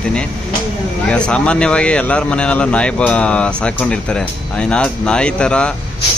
ಮಾಡ್ತೀನಿ. ಈಗ ಸಾಮಾನ್ಯವಾಗಿ ಎಲ್ಲರ ಮನೆಯಲ್ಲೂ ನಾಯಿ ಸಾಕೊಂಡಿರ್ತಾರೆ. ನಾಯಿ ಥರ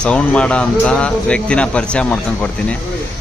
ಸೌಂಡ್ ಮಾಡೋ ಅಂತಹ ವ್ಯಕ್ತಿನ ಪರಿಚಯ ಮಾಡ್ಕೊಂಡು ಕೊಡ್ತೀನಿ.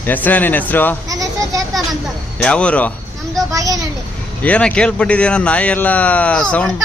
ಹೆಸರೇ ನಿನ್ನ ಹೆಸರು? ನನ್ನ ಹೆಸರು ಚೇತನ್ ಅಂತ. ಯಾವ ಊರು? ನಮ್ದು ಬಾಗೇನಹಳ್ಳಿ. ಏನೋ ಕೇಳ್ಪಟ್ಟಿದ್ದೀನ ನಾಯಿ ಎಲ್ಲ ಸೌಂಡ್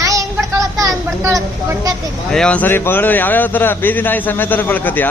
ನಾಯಿ ಹೆಂಗ್ ಬಡ್ಕೊಳತ್ತ ಹಂಗ್ ಬಡ್ಕತ್ತೀನಿ. ಒಂದ್ಸರಿ ಬಗಳು ಯಾವ್ಯಾವ ತರ ಬೀದಿ ನಾಯಿ ಸಮೇತ ಬಳ್ಕತಿಯಾ?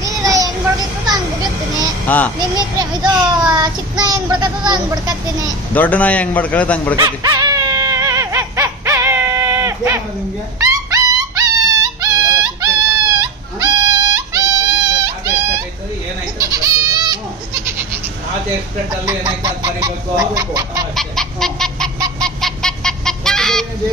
ಬೀದಿ ನಾಯಿ ಹೆಂಗ್ ಬಡ್ಕತ್ತ ಹಂಗ್ ಬಡ್ಕತ್ತೀನಿ. ಇದು ಚಿಕ್ಕ ನಾಯಿ ಹೆಂಗ್ ಬಡ್ಕತ್ತದ ಹಂಗ್ ಬಡ್ಕತ್ತೀನಿ. ದೊಡ್ಡ ನಾಯಿ ಹೆಂಗ್ ಬಡ್ಕೊಳತ್ ಹಂಗ್ ಬಡ್ಕತಿ.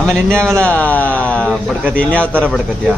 ಆಮೇಲೆ ಇನ್ಯಾವೆಲ್ಲ ಬಡ್ಕತಿ? ಇನ್ಯಾವ ತರ ಬಡ್ಕತಿಯ?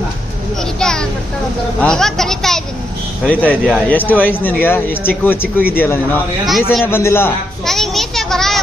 ಕಲಿತಾ ಇದೀಯಾ? ಎಷ್ಟು ವಯಸ್ಸು ನಿನ್ಗೆ? ಇಷ್ಟು ಚಿಕ್ಕಗಿದ್ಯಲ್ಲ ನೀನು. ಮೀಸೆನೆ ಬಂದಿಲ್ಲ.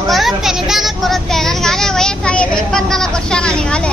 ಬರುತ್ತೆ, ನಿಧಾನಕ್ಕೆ ಬರುತ್ತೆ. ನನಗಾಲೇ ವಯಸ್ಸಾಗಿದೆ, 24 ವರ್ಷ. ನನಗಾಲೇ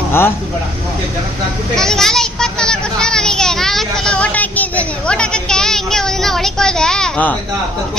24 ವರ್ಷ. ನನಗೆ 4 ಸಲ ಓಟ್ ಹಾಕಿದ್ದೀನಿ. ಓಟ್ ಹಾಕಕ್ಕೆ ಹಿಂಗೆ ಒಂದಿನ ಹೊಳಿಕೋದೆ.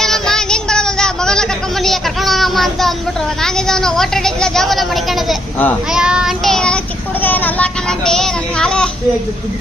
ಏನಮ್ಮ ನೀನ್ ಬರೋದ ಮಗನ ಕರ್ಕೊಂಡ್ ಹೋಗಮ್ಮ ಅಂತ ಅಂದ್ಬಿಟ್ರು. ನಾನಿದವನು ಓಟ್ ಹಿಡಿದಿಲ್ಲ, ಜಾಬಲ್ಲ ಮಡಿಕೊಂಡಿದ್ದೆ. ಅಯ್ಯ ಆಂಟಿ, ಚಿಕ್ಕ ಹುಡುಗ ಏನಲ್ಲ ಕಣಂಟಿ, ನನ್ಗೆ ಹಾಲೆ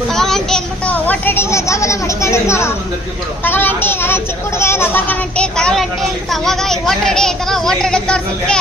ತಗೊಳಂಟಿ ಅಂದ್ಬಿಟ್ಟು ಓಟ್ ಹಿಡಿದಿಲ್ಲ, ಜಾಬಲ್ಲ ಮಡಿಕೊಂಡಿದ್ನು. ತಗೊಳಂಟಿ, ನನ್ನ ಚಿಕ್ಕ ಹುಡುಗ ಏನಲ್ಲ ಕಣಂಟಿ, ತಗೊಳಂಟಿ ಅಂತ. ಅವಾಗ ಓಟ್ ಹಿಡಿ ಐತಲ್ಲ, ಓಟ್ ಹಿಡಿ ತೋರ್ಸಿದ್ಕೆ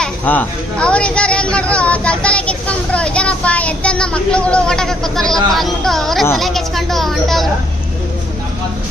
ಅವ್ರು ಇದಾರೆ ಏನ್ ಮಾಡ್ರು, ತಲೆ ಕಿಚ್ಕೊಂಡ್ಬಿಟ್ರು. ಇದೇನಪ್ಪ ಎದ್ದನ್ನ ಮಕ್ಳುಗಳು ಓಟ್ ಹಾಕಕ್ ಗೊತ್ತಾರಲ್ಲಪ್ಪ ಅಂದ್ಬಿಟ್ಟು ಅವ್ರ ತಲೆ ಕಿಚ್ಕೊಂಡು ಹೊಂಟೋದ್ರು.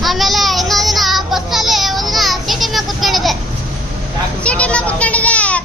ಆಮೇಲೆ ಇನ್ನೊಂದಿನ ಬಸ್ಸಲ್ಲಿ ಒಂದಿನ ಸೀಟಿ ಮೇಲೆ ಕುತ್ಕೊಂಡಿದ್ದೆ.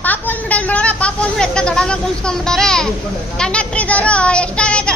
ಪಾಪ ಅಂದ್ಬಿಟ್ಟು ಏನ್ ಮಾಡೋರ, ಪಾಪ ಅಂದ್ಬಿಟ್ಟು ಎತ್ಕೊಂಡು ದೊಡ್ಡಮ್ಮ ಕುಣಿಸ್ಕೊಂಡ್ಬಿಟ್ಟಾರೆ. ಕಂಡಕ್ಟರ್ ಇದ್ದವರು ಎಷ್ಟಾಗೈತೆ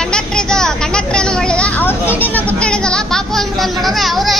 ಕಂಡಕ್ಟರ್ ಏನು ಮಾಡಿದ, ಅವ್ರು ಸೀಟಿ ಮೇಲೆ ಕುತ್ಕೊಂಡಿದ್ದಲ್ಲ, ಪಾಪ ಅಂದ್ಬಿಟ್ಟು ಏನ್ ಮಾಡೋರೆ, ಅವ್ರೆ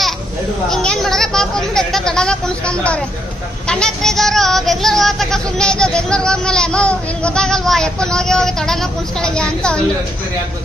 ಹಿಂಗೇನ್ ಮಾಡೋರೆ, ಪಾಪ ಅಂದ್ಬಿಟ್ಟು ಎತ್ಕೊಂಡು ದೊಡ್ಡಮ್ಮ ಕುಣಿಸ್ಕೊಂಡ್ಬಿಟ್ಟವ್ರೆ. ಕಂಡಕ್ಟರ್ ಇದ್ದವರು ಬೆಂಗಳೂರು ಹೋಗತಕ್ಕ ಸುಮ್ಮನೆ ಇದ್ದು, ಬೆಂಗಳೂರು ಹೋದ್ಮೇಲೆ ನಿನ್ ಗೊತ್ತಾಗಲ್ವಾ ಎಪ್ಪನ್ ಹೋಗಿ ದೊಡ್ಡಮ್ಮ ಕುಣಿಸ್ಕೊಂಡಿದ್ಯಾ ಅಂತ ಅಂದ್ರು.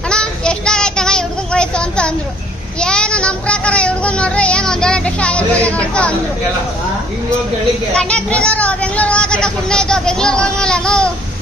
ಅಣ್ಣ ಎಷ್ಟಾಗೈತೆ ಅಣ್ಣ ಹುಡ್ಗಂಗ್ ವಯಸ್ಸು ಅಂತ ಅಂದ್ರು. ಏನು ನಮ್ಮ ಪ್ರಕಾರ ಹುಡ್ಗನ್ ನೋಡ್ರಿ ಏನು 1-2 ವರ್ಷ ಆಗಿರ್ಬೋದು ಅಂತ ಅಂದ್ರು. ಕಂಡಕ್ಟರ್ ಇದ್ದವರು ಬೆಂಗಳೂರು ಹೋಗತಕ್ಕ ಸುಮ್ಮನೆ ಇದ್ದು, ಬೆಂಗಳೂರು ಹೋದ್ಮೇಲೆ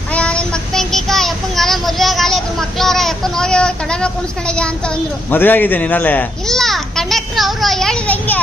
ಅಯ್ಯ ನಿನ್ ಮಕ್ ಬೆಂಕಿಕ ಎಪ್ಪಂಗಾಲ ಮದ್ವೆ ಆಗಾಲೆ ಇದ್ರ ಮಕ್ಳವ್ರ ಎಪ್ಪನ್ ಹೋಗಿ ದೊಡ್ಡಮ್ಮ ಕುಣಿಸ್ಕೊಂಡಿದ್ಯಾ ಅಂತ ಅಂದ್ರು. ಮದ್ವೆ ಆಗಿದೆ ನೀನಲ್ಲೇ? ಇಲ್ಲ, ಕಂಡಕ್ಟರ್ ಅವರು ಹೇಳಿದ ಹೆಂಗೆ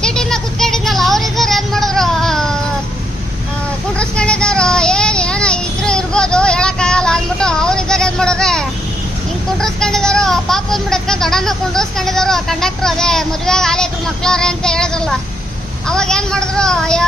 ಸಿಟಿ ಮೇಲೆ ಕುತ್ಕೊಂಡಿದ್ನಲ್ಲ, ಅವ್ರ ಇದ್ರು ಏನ್ ಮಾಡಿದ್ರು, ಕುಂಡ್ರಸ್ಕೊಂಡಿದ್ದವ್ರು ಏನ ಇದ್ರು ಇರ್ಬೋದು ಹೇಳಕ್ಕಾಗಲ್ಲ ಅಂದ್ಬಿಟ್ಟು ಅವ್ರು ಇದಾರೆ ಏನ್ ಮಾಡೋರೆ, ಹಿಂಗ್ ಕುಂಡ್ರಸ್ಕೊಂಡಿದ್ರು. ಪಾಪ ಅಂದ್ಬಿಟ್ಟು ಎತ್ಕೊಂಡು ದೊಡ್ಡಮ್ಮ ಕುಂಡ್ರಸ್ಕೊಂಡಿದ್ರು. ಕಂಡಕ್ಟರ್ ಅದೇ ಮದ್ವೆ ಆಗಾಲೆ ಇದ್ರ ಮಕ್ಳವ್ರೆ ಅಂತ ಹೇಳಿದ್ರಲ್ಲ, ಅವಾಗ ಏನ್ ಮಾಡಿದ್ರು, ಅಯ್ಯ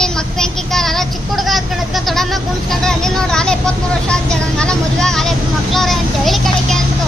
ನಿನ್ ಮಕ್ ಬೆಂಕಿಕ ನಾನ ಚಿಕ್ಕ ಹುಡುಗ ಎತ್ಕೊಂಡು ದೊಡ್ಡಮ್ಮ ಕುಣಿಸ್ಕೊಂಡ್ರೆ ನೀನ್ ನೋಡ್ರಿ ಆಲೆ 23 ವರ್ಷ ಅಂತ ನಾನು ಮದ್ವೆ ಆಗಾಲೆ ಇದ್ರ ಮಕ್ಳವ್ರೆ ಅಂತ ಹೇಳಿ ಕಡೆಗೆ ಅಂದ್ಬಿಟ್ಟು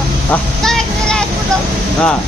ಎತ್ಬಿಟ್ಟು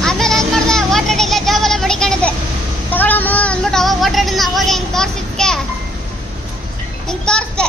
ಆಮೇಲೆ ಏನ್ ಮಾಡಿದೆ, ಓಟ್ ರೆಡಿ ಜಾಬಲ್ಲ ಮಡಿಕೊಂಡಿದ್ದೆ. ತಗೊಳಮ್ಮ ಅಂದ್ಬಿಟ್ಟು ಅವಾಗ ಓಟ್ ರೆಡಿನ ಅವಾಗ ಹಿಂಗ್ ತೋರ್ಸಿದ್ಕೆ ಹಿಂಗ್ ತೋರಿಸ್ದೆ.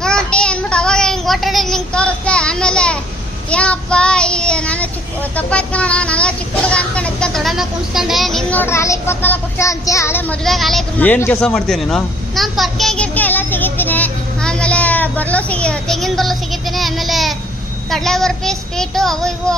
ನೋಡೋಂಟಿ ಅಂದ್ಬಿಟ್ಟು ಅವಾಗ ಹಿಂಗ್ ಓಟ್ ರೆಡಿ ಹಿಂಗ್ ತೋರಿಸ್ದೆ. ಆಮೇಲೆ ಏನಪ್ಪ ನಾನು ತಪ್ಪಾಯ್ತು ಕಣ, ನನ್ನ ಚಿಕ್ಕ ಹುಡುಗ ಅನ್ಕೊಂಡು ಎತ್ಕೊಂಡು ದೊಡ್ಡಮ್ಮ ಕುಣಿಸ್ಕೊಂಡೆ. ನೀನ್ ನೋಡ್ರಿ ಆಲೆ 24 ವರ್ಷ ಅಂತ ಆಲೆ ಮದ್ವೆಗೆ ಆಲೆ. ಏನ್ ಕೆಲಸ ಮಾಡ್ತೀಯ ನೀನು? ನಾನು ಪರ್ಕೆ ಗಿರ್ಕೆ ಎಲ್ಲ ಸಿಗಿತೀನಿ. ಆಮೇಲೆ ತೆಂಗಿನ ಬರ್ಲು ಸಿಗಿತೀನಿ. ಆಮೇಲೆ ಕಡಲೆ ಬರ್ಫಿ, ಸ್ವೀಟು ಅವು ಇವು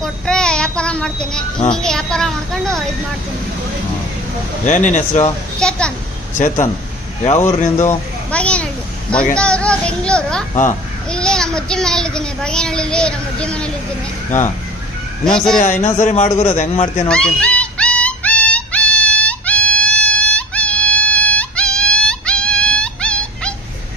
ಕೊಟ್ರೆ ವ್ಯಾಪಾರ ಮಾಡ್ತೀನಿ. ಹಿಂಗೆ ವ್ಯಾಪಾರ ಮಾಡ್ಕೊಂಡು ಇದು ಮಾಡ್ತೀನಿ. ಏನ್ ನಿನ್ನ ಹೆಸರು? ಚೇತನ್. ಯಾವ ಊರು ನಿಂದು? ಬಾಗೇನಹಳ್ಳಿ. ನಮ್ಮದವರು ಬೆಂಗಳೂರು. ಇಲ್ಲಿ ನಮ್ಮ ಅಜ್ಜಿ ಮನೇಲಿದ್ದೀನಿ. ಬಾಗೇನಹಳ್ಳಿಲಿ ನಮ್ಮ ಅಜ್ಜಿ ಮನೇಲಿದ್ದೀನಿ. ಇನ್ನೊಂದ್ಸರಿ ಮಾಡ್ಗುರು, ಅದು ಹೆಂಗ್ ಮಾಡ್ತೀನಿ ನೋಡ್ತೀನಿ.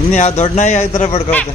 ಇನ್ನು ಯಾವ ದೊಡ್ಡ ನಾಯಿ ಯಾವ ಥರ ಪಡ್ಕೊಳ್ತೆ?